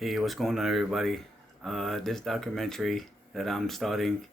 Hey, what's going on, everybody? This documentary that I'm starting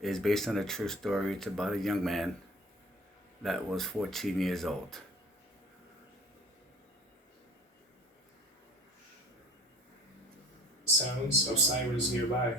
is based on a true story. It's about a young man that was 14 years old. Sounds of sirens nearby.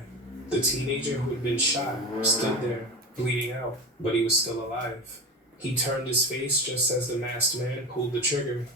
The teenager who had been shot stood there, bleeding out, but he was still alive. He turned his face just as the masked man pulled the trigger.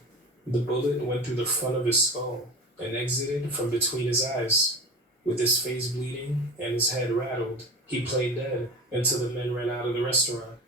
The bullet went through the front of his skull and exited from between his eyes. With his face bleeding and his head rattled, he played dead until the men ran out of the restaurant.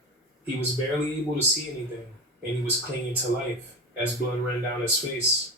He was barely able to see anything, and he was clinging to life as blood ran down his face.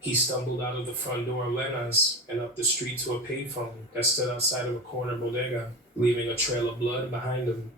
He stumbled out of the front door of Lena's and up the street to a payphone that stood outside of a corner bodega, leaving a trail of blood behind him.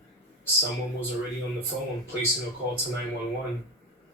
Someone was already on the phone, placing a call to 911.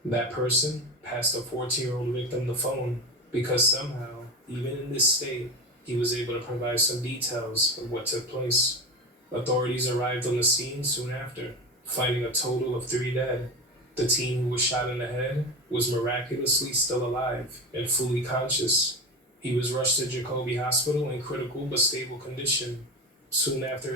That person passed a 14-year-old victim the phone because somehow, even in this state, he was able to provide some details of what took place. Authorities arrived on the scene soon after, finding a total of 3 dead. The teen who was shot in the head was miraculously still alive and fully conscious. He was rushed to Jacoby Hospital in critical but stable condition. Soon after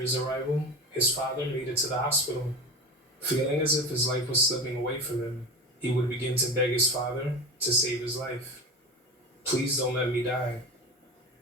his arrival, his father made it to the hospital. Feeling as if his life was slipping away from him, he would begin to beg his father to save his life. Please don't let me die.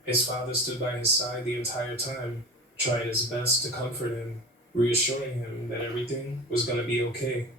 His father stood by his side the entire time, trying his best to comfort him, reassuring him that everything was going to be okay.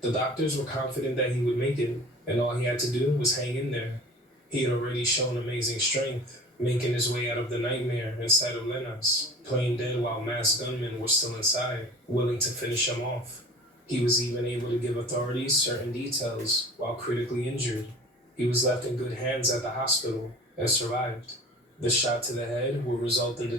The doctors were confident that he would make it, and all he had to do was hang in there. He had already shown amazing strength, making his way out of the nightmare inside of Lena's, playing dead while masked gunmen were still inside, willing to finish him off. He was even able to give authorities certain details while critically injured. He was left in good hands at the hospital and survived. The shot to the head will result in the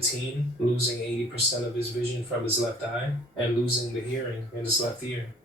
teen losing 80% of his vision from his left eye and losing the hearing in his left ear.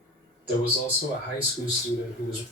There was also a high school student who was